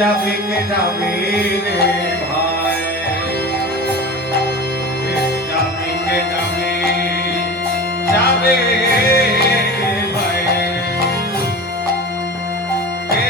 যাবে রে ভাই, কে যাবে ভাই, কে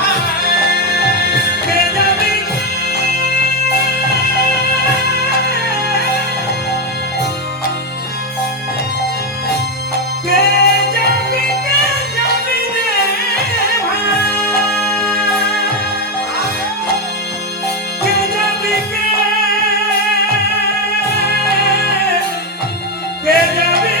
যাবে,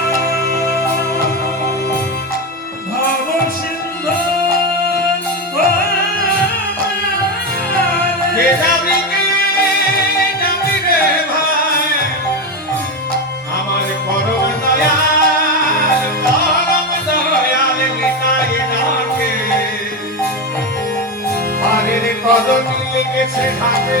গেছে ঘাটে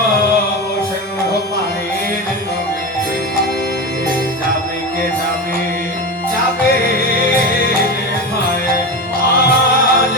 অবসর পায়ের তবে, যাবে কে যাবে ভাই, আজ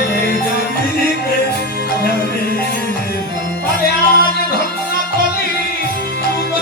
যাবে কে যাবে ভাই, আজ ধন্য কলি যুগ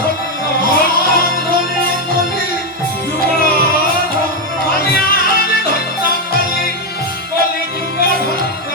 ধন্য, কলি যুগ ধন্য, আজ ধন্য কলি যুগ ধন্য,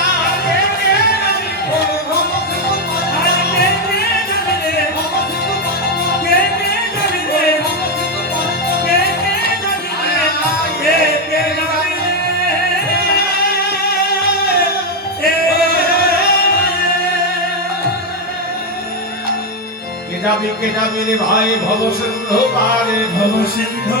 কে যাবে রে ভাই, ভবসিন্ধু পারে, ভবসিন্ধু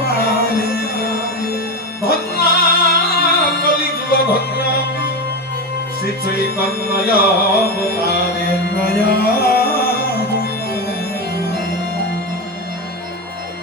পারে, ধন্য কলি যুগ ধন্য, শ্রী চৈতন্য অবতারে,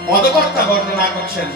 পদকর্তা বর্ণনা করছেন,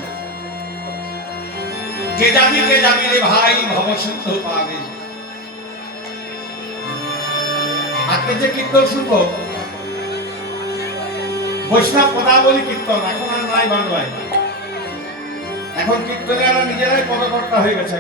কে যাবি রে ভাই, ভবসিন্ধু পারে। আজকে যে কীর্তন শুনব বৈষ্ণব পদাবলী কীর্তন, এখন আর নাই বাংলায়, এখন কীর্তনীরা নিজেরাই পদকর্তা হয়ে গেছে।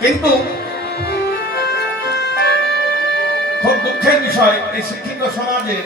কিন্তু খুব দুঃখের বিষয়, এই শিক্ষিত সমাজে,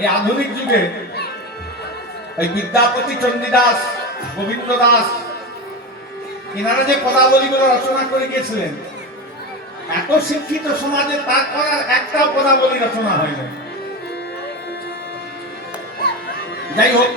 এই আধুনিক যুগে এই বিদ্যাপতি চণ্ডীদাস, গোবিন্দ দাস, এনারা যে পদাবলীগুলো রচনা করে গিয়েছিলেন, এত শিক্ষিত সমাজে তারপর আর একটা পদাবলী রচনা হয় না। যাই হোক,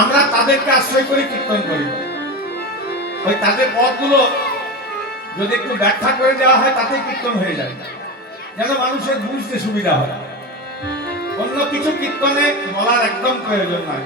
আমরা তাদেরকে আশ্রয় করে কীর্তন করি, ওই তাদের পদগুলো যদি একটু ব্যাখ্যা করে দেওয়া হয় তাতে কীর্তন হয়ে যায়, যেন মানুষের বুঝতে সুবিধা হয়। অন্য কিছু কীর্তনে বলার একদম প্রয়োজন নাই।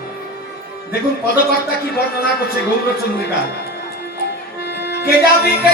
দেখুন পদকর্তা কি বর্ণনা করছে গৌরচন্দ্রিকা, কে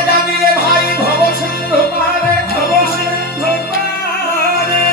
যাবি রে ভাই, ভবসিন্ধু পারে, ভবসিন্ধু পারে।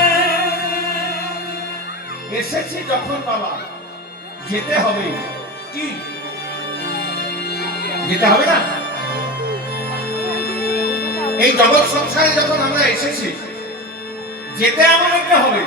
এসেছি যখন বাবা, যেতে হবে, কি যেতে হবে না? এই জগৎ সংসারে যখন আমরা এসেছি, যেতে আমাদেরকে হবে।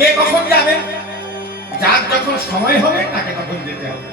কে কখন যাবে? যার যখন সময় হবে তাকে তখন যেতে হবে।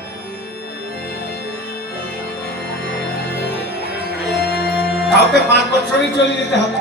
কাউকে 5 বছরই চলে যেতে হবে,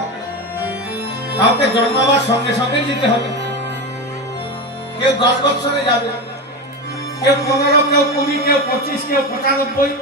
কাউকে জন্মাবার সঙ্গে সঙ্গে যেতে হবে, কেউ 10 বছরে যাবে, কেউ 15, কেউ 20, কেউ 25, কেউ 95,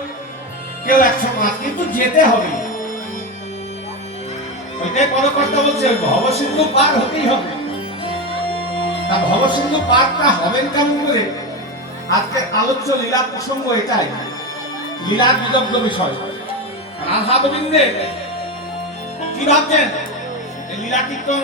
কেউ 105, কিন্তু যেতে হবে। ওইটাই পরকর্তা বলছে ভবসিন্ধু পার হতেই হবে। তা ভবসিন্ধু পারটা হবেন কেমন করে? আজকের আলোচ্য লীলা প্রসঙ্গ এটাই, লীলার বিদগ্ধ বিষয়। রাধা গোবিন্দের কি ভাবছেন? এই লীলা কীর্তন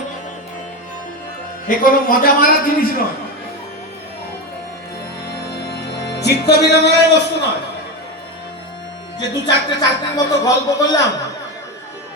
এ কোনো মজা মারার জিনিস নয়, চিত্ত বিনোদনের বস্তু নয়, যে 2-4 মতো গল্প করলাম,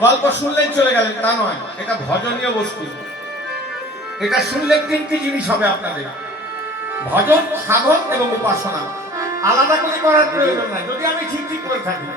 গল্প শুনলেই চলে গেলেন, তা নয়। এটা ভজনীয় বস্তু। এটা শুনলে 3টি জিনিস হবে আপনাদের: ভজন, সাধন এবং উপাসনা। আলাদা করে করার প্রয়োজন নাই, যদি আমি ঠিক করে থাকি।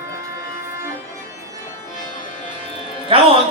যেমন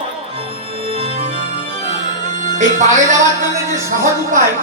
এই পারে যাওয়ার জন্য যে সহজ উপায়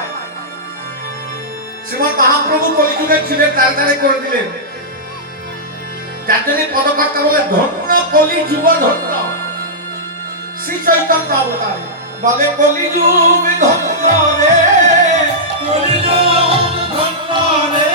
শ্রীমৎ মহাপ্রভু কলিযুগের ছিলেন, তার দ্বারা করে দিলেন। যার জন্য পদকর্তা বলে ধন্য কলিযুগ ধন্য শ্রী চৈতন্য অবতার। বলে কলিযুগ ধন্য রে, কলিযুগ ধন্য রে,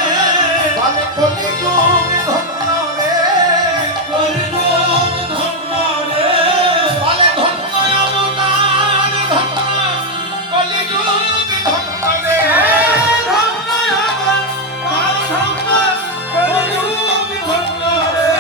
বলে কলিযুগ ধন্য রে, কলিযুগ ধন্য রে, বলে ধন্য অবতার ধন্য কলিযুগ ধন্য রে, ধন্য অবতার ধন্য কলিযুগ ধন্য রে,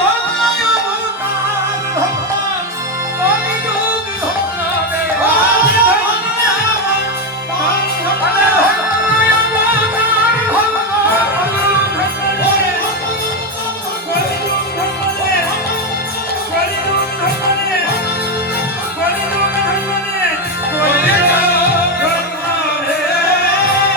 ধন্য অবতার ধন্য কলিযুগ ধন্য রে,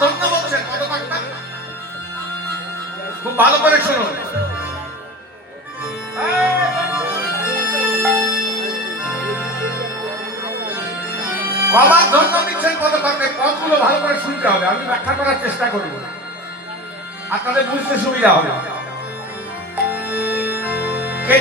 ধন্য বলছেন পদকর্তা। খুব ভালো করে শুনুন। বাবার ধন্য দিচ্ছেন পদকর্তা। পদগুলো ভালো করে শুনতে হবে, আমি ব্যাখ্যা করার চেষ্টা করব, আপনাদের বুঝতে সুবিধা হবে। কে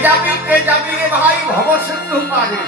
যাবি রে ভাই ভবসিন্ধু পারে,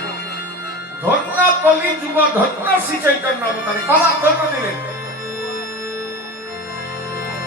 ধন্য কলিযুগ ধন্য শ্রী চৈতন্য অবতারে। বাবার ধন্য দিলেন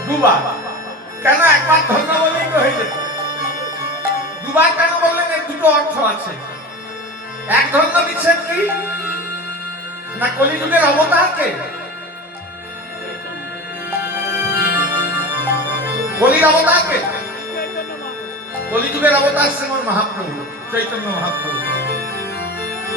2বার। কেন? একবার ধন্য বলেই তো হয়ে যেত। 2বার কেন বললেন? এর 2টো অর্থ আছে। এক ধন্য দিচ্ছেন কি না কলিযুগের অবতারকে, কলির অবতারকে। কলিযুগের অবতার শ্রীমৎ মহাপ্রভু চৈতন্য মহাপ্রভু।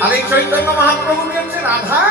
আর এই চৈতন্য মহাপ্রভুকে হচ্ছে রাধা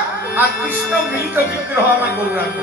আর কৃষ্ণ মিলিত বিগ্রহ আমার গৌরাঙ্গ।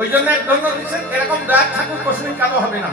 ওই জন্য এক ধন্য দিচ্ছেন। এরকম দয়ার ঠাকুর কোশমিক কালো হবে না।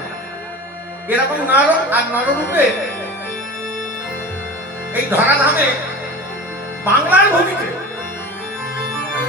এরকম নর আর নররূপে এই ধরাধামে বাংলার ভূমিতে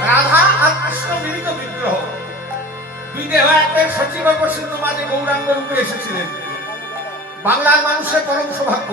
রাধা আর কৃষ্ণ মিলিত বিগ্রহ, 2 দেহ একের সচিব প্রসিদ্ধ মাঝে গৌরাঙ্গ রূপে এসেছিলেন। বাংলার মানুষের পরম সৌভাগ্য।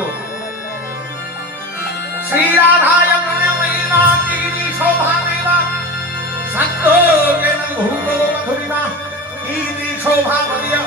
শ্রী রাধায় প্রেমীনা তিরি শোভামেলা শান্ত জ্ঞান ভূত মধুরিমা তিরি শোভামদিয়া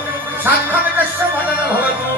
সাক্ষাৎ মদন ভবতু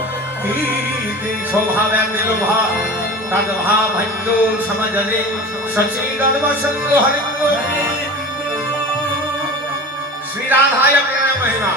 তিরি শোভাব্যালোভা তদ্ভা ভৈন্য সমাজনে সচিদন বসন্ত হরিন্দ। শ্রী রাধায় প্রেমীনা,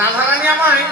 রাধারানী আমায়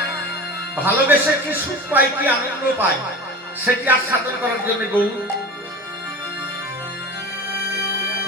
ভালোবেসে কি সুখ পায়, কি আনন্দ পায়, সেটি আস্বাদন করার জন্য গৌর।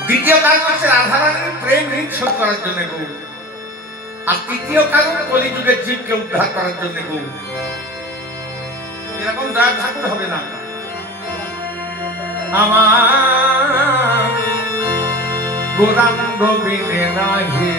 দ্বিতীয় কারণ হচ্ছে রাধারানীর প্রেম ঋণ শোধ করার জন্য গৌর। আর তৃতীয় কারণ কলিযুগের জীবকে উদ্ধার করার জন্য গৌর। এরকম দয়ার ঠাকুর হবে না। আমার গৌরাঙ্গ বিনে নাহি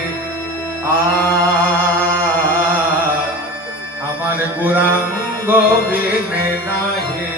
আমার গৌরাঙ্গ বিনে নাহি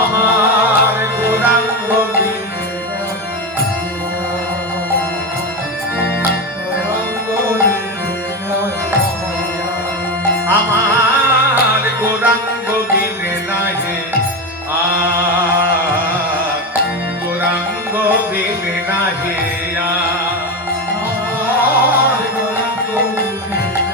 আমার গৌরাঙ্গ বিনে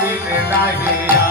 বিনে নাহিয়া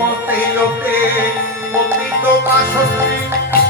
মতে লোকে পতিত বাসন্তী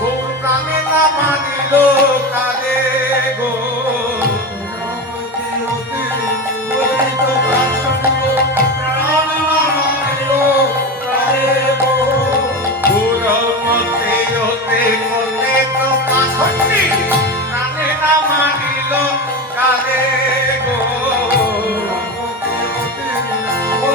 গৌর প্রাণে না মানিল কালে গো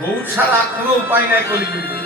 গৌর ছাড়া কোনো উপায় নাই কলিযুগে।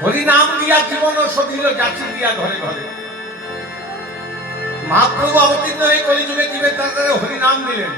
হরিনাম দিয়া জীবন সধিল যাচি দিয়া ঘরে ঘরে। মহাপ্রভু অবতীর্ণ হয়ে কলিযুগে জীবের দ্বারা হরিনাম দিলেন।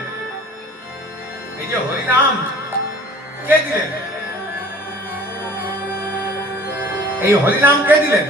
এই যে হরিনাম কে দিলেন? এই হরিনাম কে দিলেন?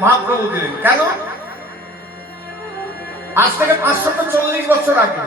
মহাপ্রভু দিলেন। কেন? আজ থেকে 540 বছর আগে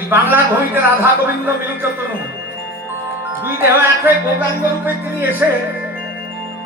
এই বাংলার ভূমিতে রাধা গোবিন্দ মিলিত তনু দুই দেহ এক হয়ে গৌরাঙ্গ রূপে তিনি এসে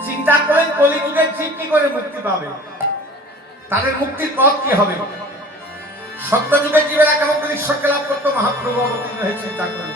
চিন্তা করেন কলিযুগের জীব কি করে মুক্তি পাবে, তাদের মুক্তির পথ কি হবে। সত্যযুগের জীবেরা কেমন করে ঈশ্বরকে লাভ করতো, মহাপ্রভু অবতীর্ণ হয়ে চিন্তা করেন।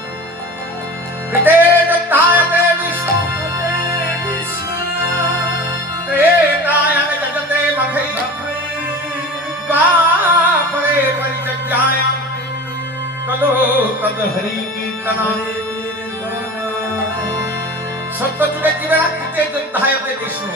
সত্যযুগের জীবেরা যোদ্ধায়তে বিষ্ণু,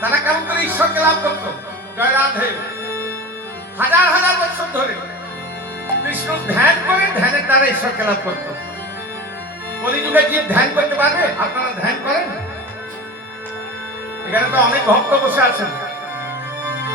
তারা কেমন করে ঈশ্বরকে লাভ করতো। জয় রাধে। হাজার হাজার বছর ধরে বিষ্ণু ধ্যান করে ধ্যানের দ্বারা ঈশ্বরকে লাভ করতো। কলিযুগের জীব ধ্যান করতে পারবে? আপনারা ধ্যান করেন? এখানে তো অনেক ভক্ত বসে আছেন,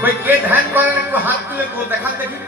ওই কে ধ্যান করেন একটু হাত তুলে দেখান দেখি।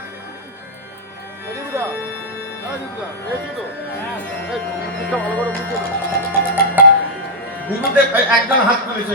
গুরুদেব একজন হাত তুলেছে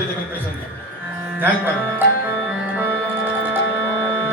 ধ্যান করেন।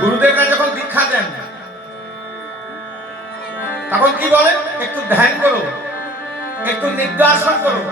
গুরুদেবরা যখন দীক্ষা দেন তখন কি বলেন? একটু ধ্যান করো, একটু নির্দেশন করো।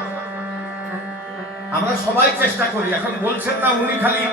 আমরা সবাই চেষ্টা করি। এখন বলছেন না, উনি খালি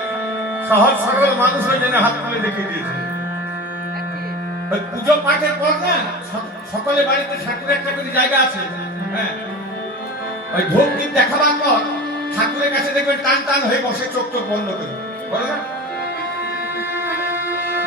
সহজ সরল মানুষের জন্য হাত তুলে দেখিয়ে দিয়েছেন। পুজো পাঠের পর না সকলে বাড়িতে ঠাকুরের একটা করে জায়গা আছে, হ্যাঁ, ওই ভোগ দিন দেখাবার পর ঠাকুরের কাছে দেখবেন টান টান হয়ে বসে, চোখ চোখ বন্ধ করে, বলে না?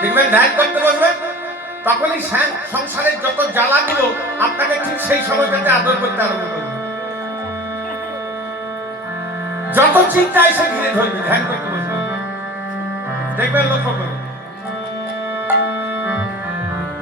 দেখবেন ধ্যান করতে বসবেন, তখনই সংসারের যত জ্বালাগুলো আপনাকে ঠিক সেই সময়টাতে আদর করতে আরম্ভ করবে। যত চিন্তা এসে ঘিরে ধরবে, ধ্যান করতে বসবেন, দেখবেন লক্ষ্য করে।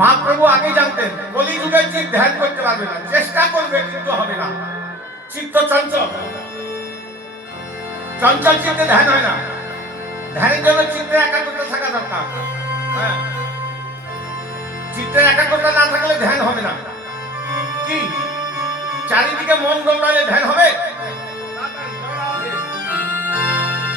মহাপ্রভু আগে জানতেন কলিযুগের জীব ধ্যান করতে পারবে না, চেষ্টা করবে কিন্তু হবে না। চিত্ত চঞ্চল, চঞ্চল চিত্তে ধ্যান হয় না। ধ্যানের জন্য চিত্তে একাগ্রতা থাকা দরকার। হ্যাঁ, চিত্তে একাগ্রতা না থাকলে ধ্যান হবে না। কি চারিদিকে মন দৌড়ালে ধ্যান হবে?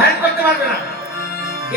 ধ্যান করতে পারবে না,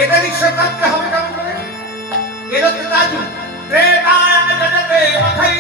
এদের ঈশ্বর থাকতে হবে কেমন করে? এরা তো রাজু। মাখাই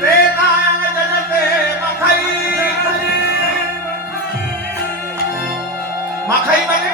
ত্রেতায় জগতে মাখাই মাখাই মানে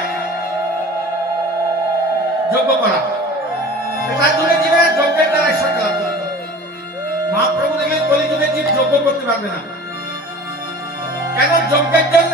যোগ্য করা তার জন্য জীবের যজ্ঞের দ্বারা ঈশ্বরকে লাভ করতে হবে। মহাপ্রভু দেখলেন কলিযুগে জীব যজ্ঞ করতে পারবে না। কেন? যজ্ঞের জন্য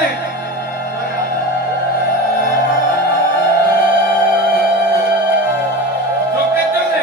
যজ্ঞের জন্য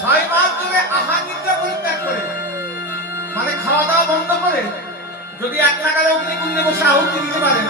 6 মাস ধরে আহার নিদ্রা পরিত্যাগ করে মানে খাওয়া দাওয়া বন্ধ করে যদি 1 নাগারে অগ্নিকুণ্ডে বসে আহুতি দিতে পারে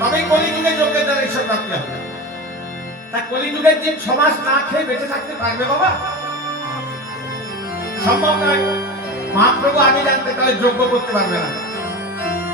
তবেই কলিযুগে যজ্ঞের দ্বারা ঈশ্বর প্রাপ্তি হবে। তা কলিযুগের জীব 6 মাস না খেয়ে বেঁচে থাকতে পারবে বাবা? সম্ভব নয়। মহাপ্রভু আগে জানতে তাহলে যোগ্য করতে পারবে না।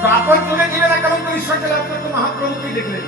তো আপন যুগে জীবেরা কেমন করে ঈশ্বরকে লাভ করতো? মহাপ্রভু কি দেখলেন?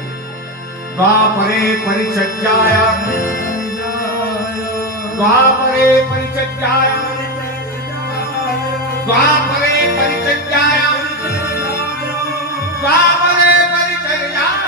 দ্বাপরে পরিচর্যায় দ্বাপরে পরিচর্যায় দ্বাপরে পরিচর্যায় দ্বাপরে পরিচর্যায়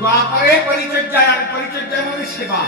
দ্বাপরে পরিচর্যায় পরিচর্যা মানে সেবা।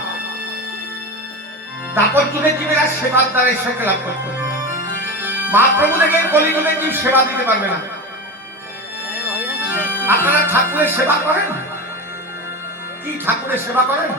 তারপর যুগে জীবেরা সেবার দ্বারা ঈশ্বরকে লাভ করতো। মহাপ্রভু দেখেন কলিযুগে জীব সেবা দিতে পারবে না। আপনারা ঠাকুরের সেবা করেন? কি ঠাকুরের সেবা করেন?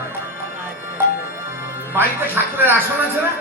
বাড়িতে ঠাকুরের আসন আছে না?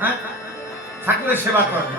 হ্যাঁ, ঠাকুরের সেবা করেন।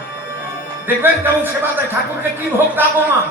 দেখবেন কেমন সেবা দেয়। ঠাকুরকে কি ভোগ দাও মা?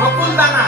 নকুল দানা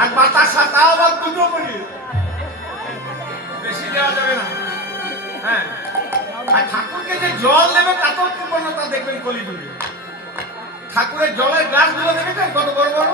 আর বাতাসা, তাও আবার দুটো করে, বেশি দেওয়া যাবে না। হ্যাঁ, আর ঠাকুরকে যে জল দেবে তাতেও কৃপণতা দেখবেন কলিযুগে। ঠাকুরের জলের গ্লাস গুলো দেখেছেন কত বড় বড়?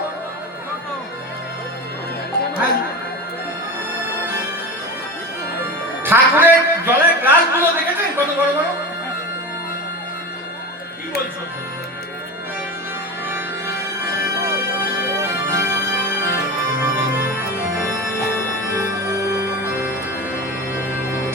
হ্যাঁ, ঠাকুরের জলের গ্লাস গুলো দেখেছেন কত বড় বড়? কি বলছো?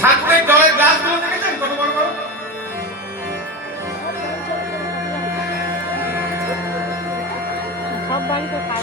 ঠাকুরের জলের গ্লাস গুলো দেখেছেন কত বড় বড়?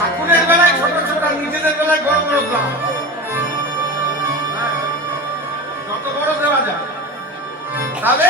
ঠাকুরের বেলায় ছোট ছোট, নিজেদের বেলায় বড় বড় গ্লাস। যত বড় দেওয়া যায়। তাহলে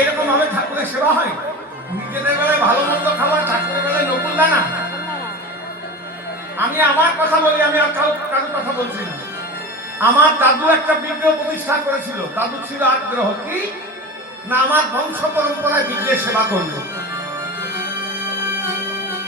এরকম ভাবে ঠাকুরের সেবা হয়। নিজেদের বেলায় ভালো মন্দ খাবার, ঠাকুরের বেলায় নকুল দানা। আমি আমার কথা বলি, আমি আর কারোর কথা বলছি না। আমার দাদু একটা বিগ্রহ প্রতিষ্ঠা করেছিল। দাদু ছিল আগ্রহ কি না আমার বংশ পরম্পরায় বিগ্রহের সেবা করবে।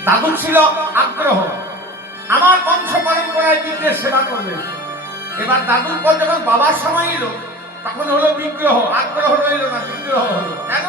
দাদু ছিল আগ্রহ আমার বংশ পরম্পরায় বিগ্রহের সেবা করবে। এবার দাদুর পর যখন বাবার সময় এলো তখন হলো বিগ্রহ, আগ্রহ রইল না, বিগ্রহ হলো। কেন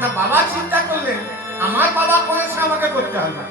না বাবা চিন্তা করলেন আমার বাবা করেছে আমাকে করতে হবে।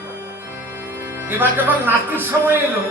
এবার যখন নাতির সময় এলো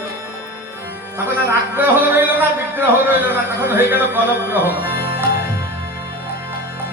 তখন আর আগ্রহ রইল না, বিগ্রহ রইল না, তখন হয়ে গেল কলগ্রহ।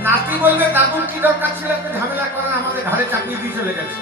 নাতি বলবে দাদুর কি দরকার ছিল একটা ঝামেলা করেন, আমাদের ঘরে চাপিয়ে দিয়ে চলে গেছে।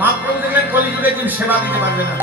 মহাপ্রভু দেখলেন কলিযুগে জীব সেবা দিতে পারবে না।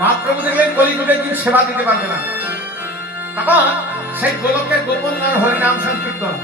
মহাপ্রভু দেখলেন কলিযুগে জীব সেবা দিতে পারবে না। তখন সেই গোলকের গোপন হরিনাম সংকীর্তন।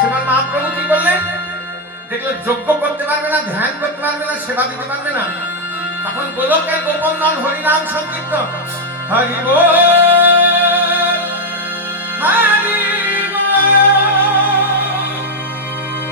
সেবার মহাপ্রভু কি করলেন? দেখলেন যজ্ঞ করতে পারবে না, ধ্যান করতে পারবে না, সেবা দিতে পারবে না। তখন গোলকের গোপন হরিনাম সংকীর্তন। হরি বল হরি বল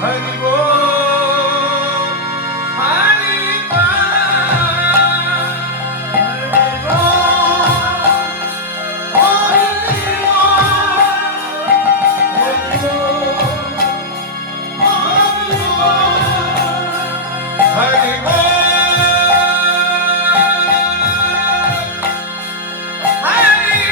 হরি বল হরি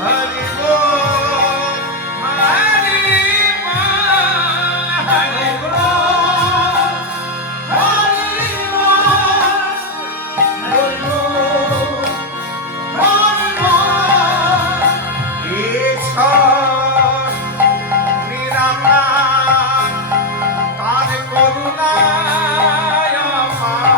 হরি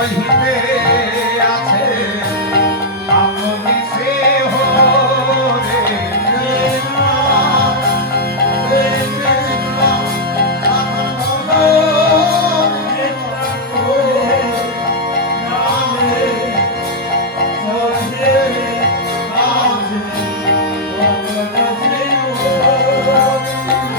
সহিতে